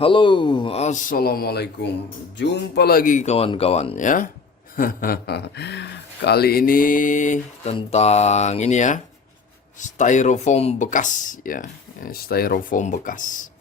Halo, assalamualaikum. Jumpa lagi kawan-kawan ya. Kali ini tentang ini ya, styrofoam bekas ya, styrofoam bekas.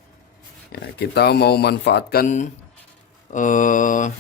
Ya, kita mau manfaatkan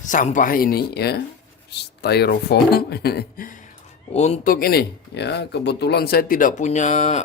sampah ini ya, styrofoam untuk ini ya. Kebetulan saya tidak punya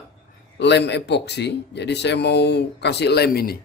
lem epoksi, jadi saya mau kasih lem ini.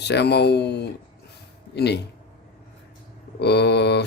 Saya mau ini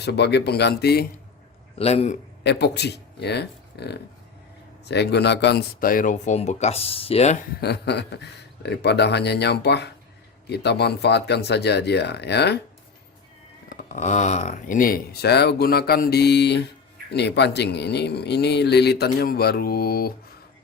sebagai pengganti lem epoksi ya. Saya gunakan styrofoam bekas ya. Daripada hanya nyampah, kita manfaatkan saja dia ya. Ini saya gunakan di ini pancing. Ini lilitannya baru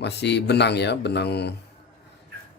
masih benang ya, benang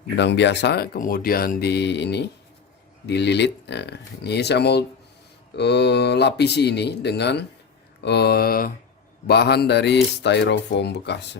biasa, kemudian di ini dililit. Nah, ini saya mau lapisi ini dengan bahan dari styrofoam bekas.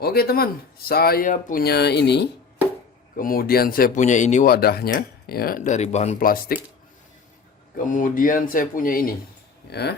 Oke teman, saya punya ini, kemudian saya punya ini wadahnya ya, dari bahan plastik. Kemudian saya punya ini ya,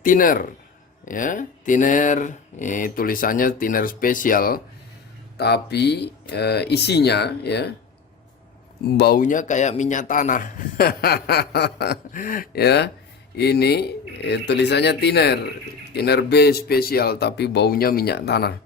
thinner ya, thinner. Ini tulisannya thinner spesial, tapi isinya ya baunya kayak minyak tanah. Ya, ini tulisannya thinner B spesial, tapi baunya minyak tanah.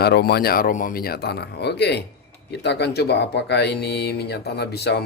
Aromanya aroma minyak tanah. Oke, kita akan coba apakah ini minyak tanah bisa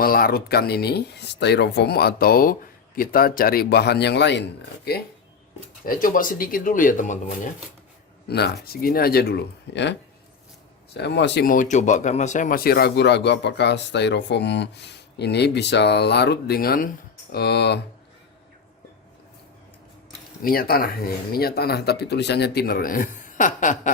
melarutkan ini styrofoam, atau kita cari bahan yang lain. Oke, saya coba sedikit dulu ya teman-teman ya. Nah, segini aja dulu ya. Saya masih mau coba karena saya masih ragu-ragu apakah styrofoam ini bisa larut dengan minyak tanah. Minyak tanah tapi tulisannya thinner.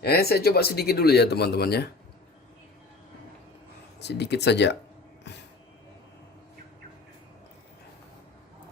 Ya, saya coba sedikit dulu ya teman-teman ya. Sedikit saja.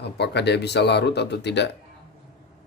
Apakah dia bisa larut atau tidak?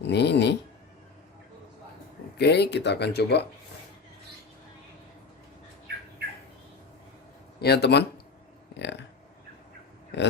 Ini. Oke, kita akan coba. Ya teman. Ya,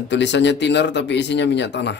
tulisannya thinner tapi isinya minyak tanah.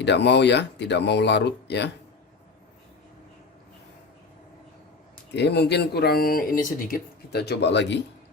Tidak mau ya, tidak mau larut ya. Oke, mungkin kurang ini sedikit. Kita coba lagi.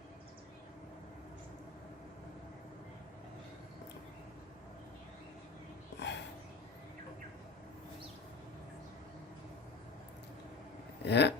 Ya.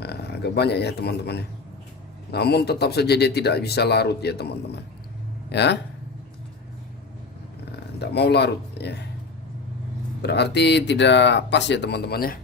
Nah, agak banyak ya teman-teman ya. Namun tetap saja dia tidak bisa larut ya teman-teman. Ya. Nah, tidak mau larut ya. Berarti tidak pas ya teman-teman ya.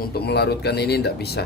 Untuk melarutkan ini tidak bisa.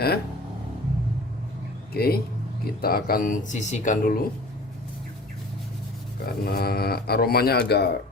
Ya. Oke, kita akan sisihkan dulu. Karena aromanya agak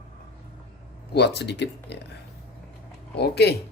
kuat sedikit ya. Oke.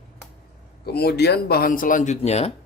Kemudian bahan selanjutnya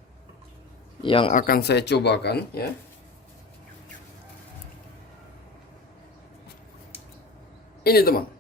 yang akan saya cobakan ya. Ini teman.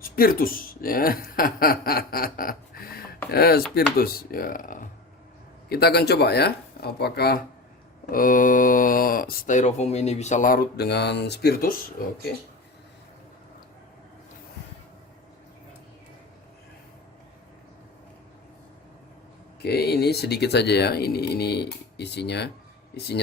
Spiritus ya. Ya, spiritus ya. Kita akan coba ya, apakah styrofoam ini bisa larut dengan spiritus. Oke. Oke, ini sedikit saja ya. Ini isinya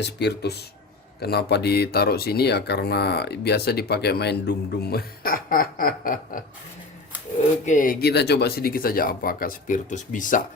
spiritus. Kenapa ditaruh sini ya? Karena biasa dipakai main dum-dum. Oke, kita coba sedikit saja apakah spiritus bisa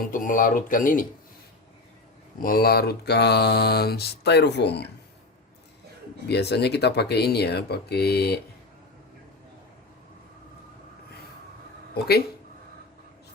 untuk melarutkan ini. Melarutkan styrofoam. Biasanya kita pakai ini ya, pakai. Oke.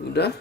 Sudah.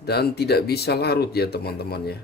Dan tidak bisa larut ya teman-teman ya.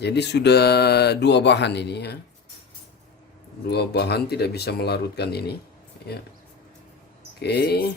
Jadi sudah dua bahan ini ya. Dua bahan tidak bisa melarutkan ini ya. Oke.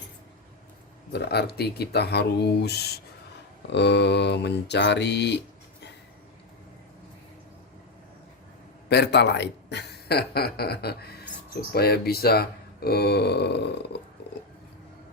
Berarti kita harus mencari Pertalite supaya bisa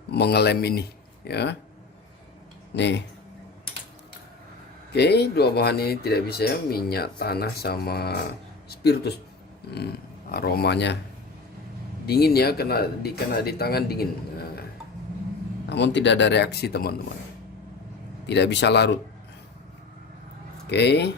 mengelem ini ya. Nih. Oke, dua bahan ini tidak bisa ya, minyak tanah sama spiritus. Aromanya dingin ya, kena di tangan dingin. Nah, namun tidak ada reaksi teman-teman, tidak bisa larut. Oke,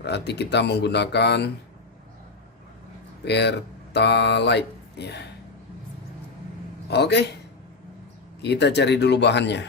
berarti kita menggunakan Pertalite ya. Oke, kita cari dulu bahannya.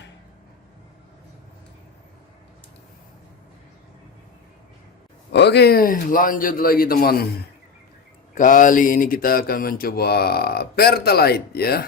Oke, lanjut lagi teman. Kali ini kita akan mencoba Pertalite ya.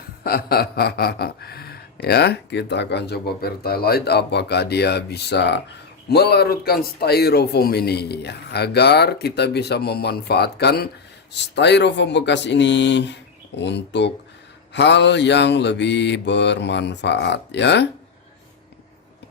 Ya, kita akan coba Pertalite, apakah dia bisa melarutkan styrofoam ini agar kita bisa memanfaatkan styrofoam bekas ini untuk hal yang lebih bermanfaat ya.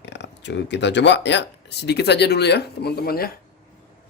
Ya, kita coba ya, sedikit saja dulu ya teman-teman ya.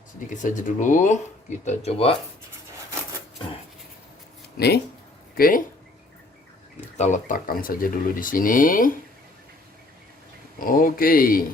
Sedikit saja dulu kita coba. Nih, oke. Kita letakkan saja dulu di sini. Oke.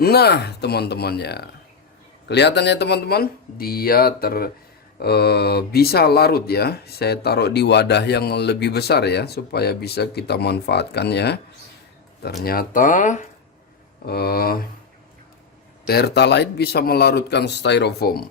Nah, teman-teman ya. Kelihatannya teman-teman, dia bisa larut ya. Saya taruh di wadah yang lebih besar ya, supaya bisa kita manfaatkan ya. Ternyata Pertalite bisa melarutkan styrofoam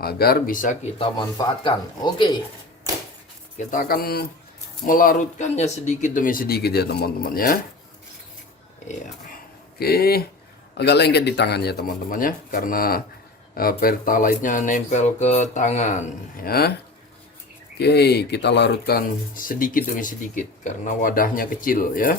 agar bisa kita manfaatkan. Oke, kita akan melarutkannya sedikit demi sedikit ya teman-teman ya. Ya, oke, agak lengket di tangannya teman-teman ya, karena Pertalite-nya nempel ke tangan ya. Oke, kita larutkan sedikit demi sedikit karena wadahnya kecil ya.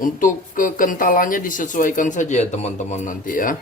Untuk kekentalannya disesuaikan saja ya teman-teman nanti ya.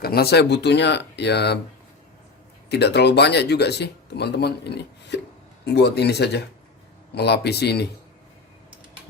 Karena saya butuhnya ya tidak terlalu banyak juga sih teman-teman. Ini buat ini saja, melapisi ini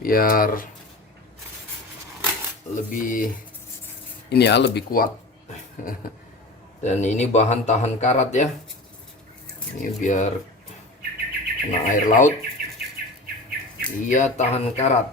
biar lebih ini ya, lebih kuat. Dan ini bahan tahan karat ya. Ini biar kena air laut, iya tahan karat.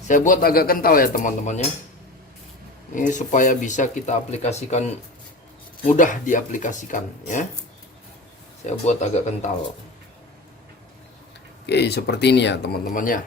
Saya buat agak kental ya teman-teman ya. Ini supaya bisa kita aplikasikan, mudah diaplikasikan ya. Saya buat agak kental. Oke, seperti ini ya teman-teman ya.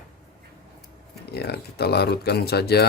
Ya, kita larutkan saja.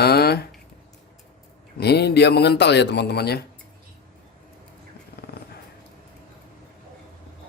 Ini dia mengental ya teman-teman ya.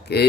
Oke.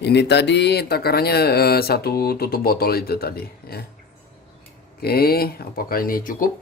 Ini tadi takarannya satu tutup botol itu tadi ya. Oke, apakah ini cukup?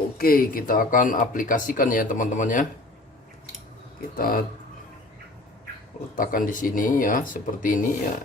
Oke, kita akan aplikasikan ya teman-teman ya. Kita letakkan di sini ya, seperti ini ya.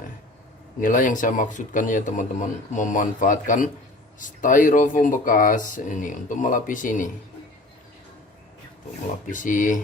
Inilah yang saya maksudkan ya teman-teman, memanfaatkan styrofoam bekas ini untuk melapisi ini, untuk melapisi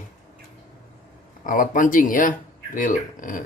alat pancing ya, reel. Nah,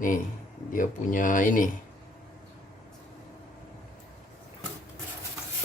nih dia punya ini,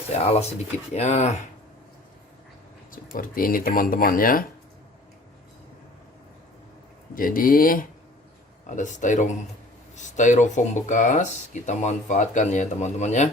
saya alas sedikit ya, seperti ini teman-teman ya. Jadi ada styrofoam bekas, kita manfaatkan ya teman-teman ya.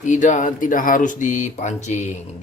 Tidak harus dipancing,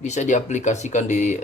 bisa diaplikasikan di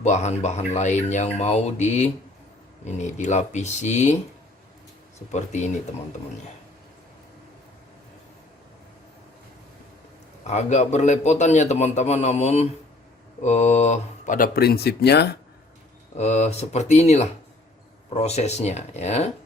bahan-bahan lain yang mau dilapisi seperti ini teman-teman ya. Agak berlepotan ya teman-teman, namun pada prinsipnya seperti inilah prosesnya ya.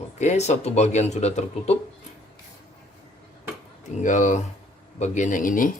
Oke, satu bagian sudah tertutup, tinggal bagian yang ini.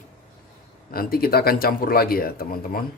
Nanti kita akan campur lagi ya teman-teman.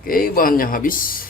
Oke, bahannya habis.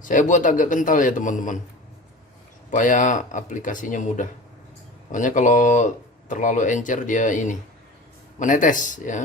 Saya buat agak kental ya teman-teman, supaya aplikasinya mudah. Soalnya kalau terlalu encer dia ini menetes ya,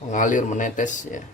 mengalir menetes ya.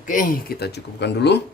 Oke, kita cukupkan dulu.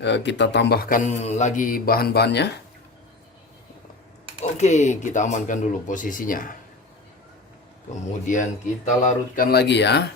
Kita tambahkan lagi bahan-bahannya. Oke, kita amankan dulu posisinya. Kemudian kita larutkan lagi ya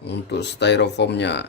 untuk styrofoamnya.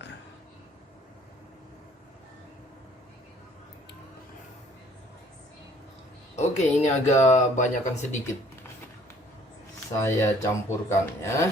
Oke, ini agak banyakkan sedikit. Saya campurkan ya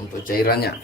untuk cairannya.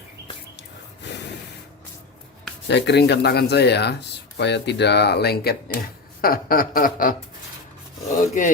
Saya keringkan tangan saya supaya tidak lengket ya. Oke,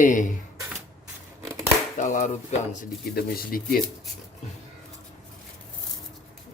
kita larutkan sedikit demi sedikit.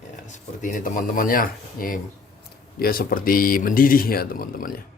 Ya, seperti ini teman-temannya. Ini dia seperti mendidih ya teman-temannya.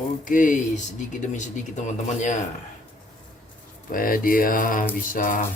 Oke, sedikit demi sedikit teman-temannya, supaya dia bisa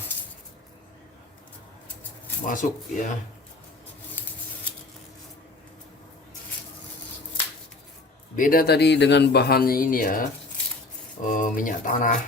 masuk ya. Beda tadi dengan bahannya ini ya, minyak tanah.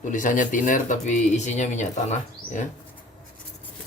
Tulisannya thinner tapi isinya minyak tanah ya.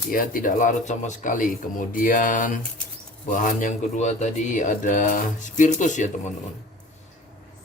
Dia tidak larut sama sekali. Kemudian bahan yang kedua tadi ada spiritus ya teman-teman.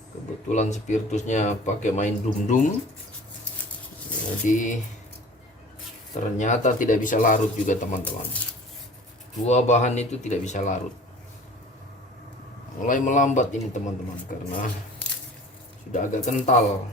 Kebetulan spiritusnya pakai main dum-dum, jadi ternyata tidak bisa larut juga teman-teman. Dua bahan itu tidak bisa larut. Mulai melambat ini teman-teman karena sudah agak kental.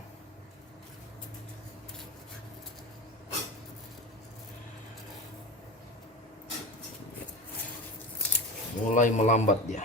Mulai melambat ya,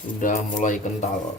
sudah mulai kental.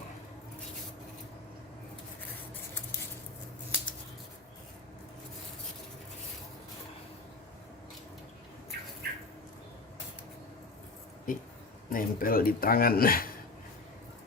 Nempel di tangan,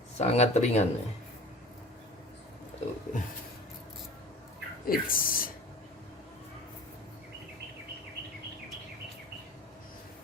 sangat ringan.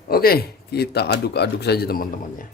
Oke, kita aduk-aduk saja teman-temannya.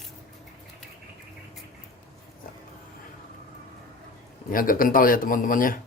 Ini agak kental ya teman-temannya.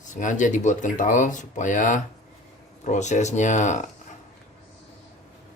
Sengaja dibuat kental supaya prosesnya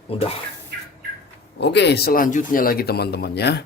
mudah. Oke, selanjutnya lagi teman-temannya,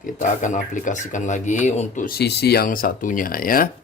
kita akan aplikasikan lagi untuk sisi yang satunya ya.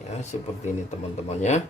Ya, seperti ini teman-temannya.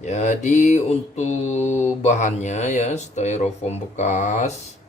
Jadi untuk bahannya ya styrofoam bekas,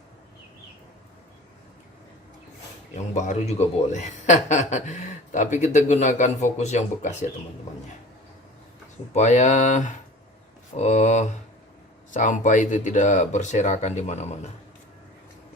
yang baru juga boleh. Tapi kita gunakan fokus yang bekas ya teman-temannya, supaya sampah itu tidak berserakan di mana-mana.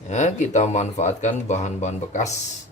Ya, kita manfaatkan bahan-bahan bekas,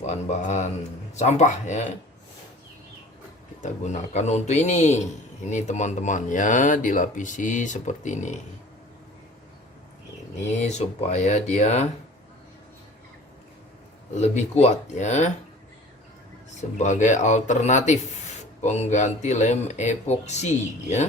bahan-bahan sampah ya. Kita gunakan untuk ini. Ini teman-teman ya, dilapisi seperti ini. Ini supaya dia lebih kuat ya. Sebagai alternatif pengganti lem epoksi ya.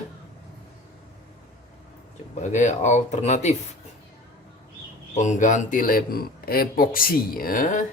Sebagai alternatif pengganti lem epoksi ya.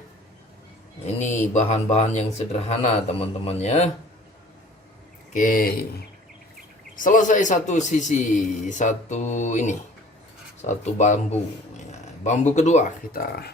Ini bahan-bahan yang sederhana teman-teman ya. Oke, selesai satu sisi, satu bambu ya. Bambu kedua kita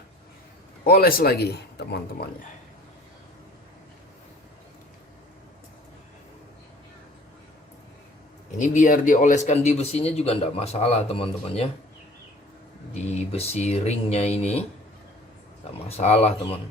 oles lagi teman-temannya. Ini biar dioleskan di besinya juga tidak masalah teman-temannya. Di besi ringnya ini tidak masalah teman,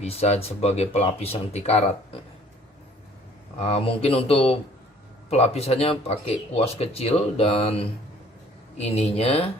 bisa sebagai pelapis anti karat Mungkin untuk pelapisannya pakai kuas kecil dan ininya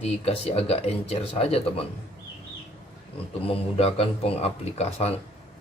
dikasih agak encer saja teman, untuk memudahkan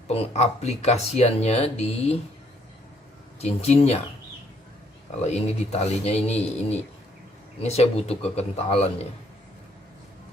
pengaplikasiannya di cincinnya. Kalau ini di talinya ini saya butuh kekentalannya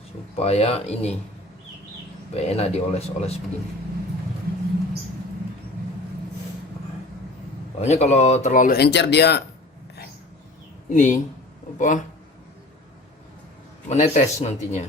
supaya ini enak dioles-oles begini. Soalnya kalau terlalu encer dia ini apa, menetes nantinya.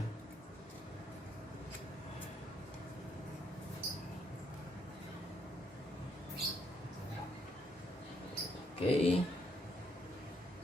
Oke,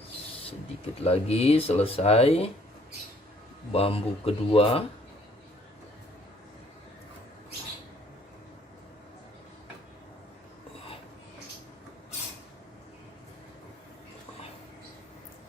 sedikit lagi selesai bambu kedua.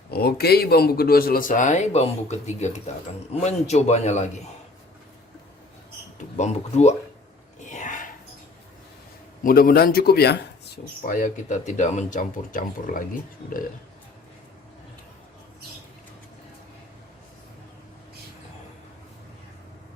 Oke, bambu kedua selesai. Bambu ketiga kita akan mencobanya lagi. Untuk bambu kedua, ya. Mudah-mudahan cukup ya, supaya kita tidak mencampur-campur lagi. Sudah ya.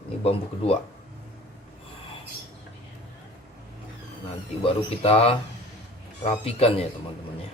Ini bambu kedua. Nanti baru kita rapikan ya teman-teman ya.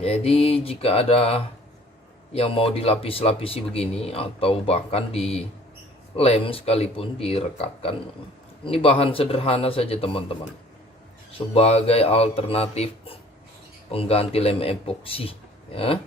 Jadi jika ada yang mau dilapis-lapisi begini atau bahkan di lem sekalipun direkatkan, ini bahan sederhana saja teman-teman, sebagai alternatif pengganti lem epoksi ya.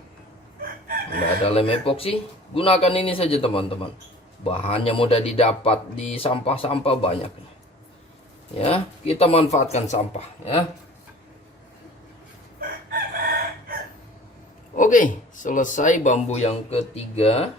Nggak ada lem epoksi, gunakan ini saja teman-teman. Bahannya mudah didapat di sampah-sampah banyak ya, kita manfaatkan sampah ya. Oke, selesai bambu yang ketiga.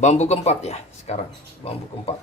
Bambu keempat ya sekarang, bambu keempat.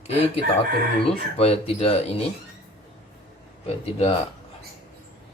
Oke, kita atur dulu supaya tidak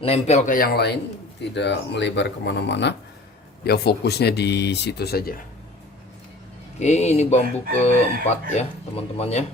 nempel ke yang lain, tidak melebar kemana-mana. Ya fokusnya di situ saja. Oke, ini bambu keempat ya teman-teman ya.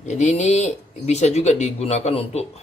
Jadi ini bisa juga digunakan untuk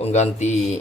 pengganti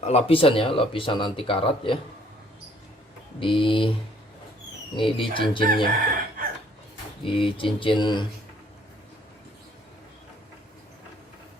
lapisan ya, lapisan anti karat ya. Ini di cincinnya, di cincin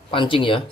pancing ya.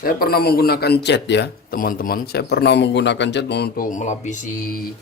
Saya pernah menggunakan cat ya teman-teman. Saya pernah menggunakan cat untuk melapisi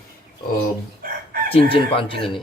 cincin pancing ini.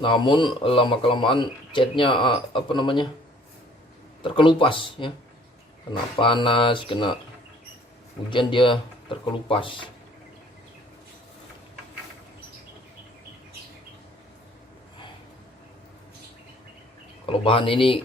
Namun lama kelamaan catnya terkelupas ya. Kena panas, kena hujan dia terkelupas. Kalau bahan ini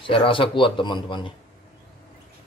saya rasa kuat teman-temannya,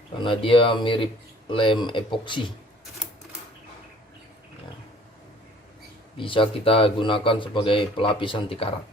karena dia mirip lem epoksi ya. Bisa kita gunakan sebagai pelapis anti karat.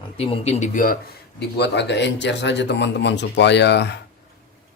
Nanti mungkin dibuat agak encer saja teman-teman, supaya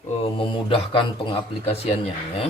memudahkan pengaplikasiannya ya.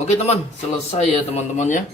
Oke teman, selesai ya teman-teman ya.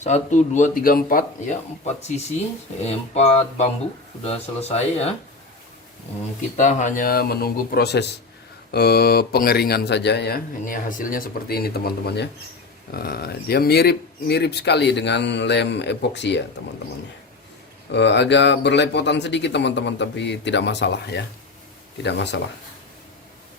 1, 2, 3, 4 ya, 4 sisi, 4 bambu sudah selesai ya. Kita hanya menunggu proses pengeringan saja ya. Ini hasilnya seperti ini teman-teman ya. Dia mirip sekali dengan lem epoksi ya teman-teman ya. Agak berlepotan sedikit teman-teman, tapi tidak masalah ya, tidak masalah.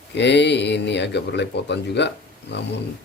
Oke, ini agak berlepotan juga, namun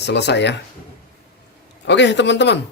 selesai ya. Oke teman-teman,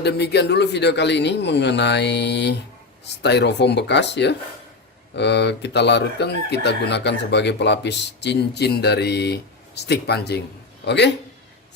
demikian dulu video kali ini mengenai styrofoam bekas ya. Kita larutkan, kita gunakan sebagai pelapis cincin dari stick pancing. Oke,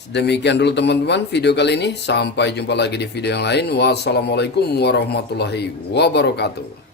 demikian dulu teman-teman video kali ini. Sampai jumpa lagi di video yang lain. Wassalamualaikum warahmatullahi wabarakatuh.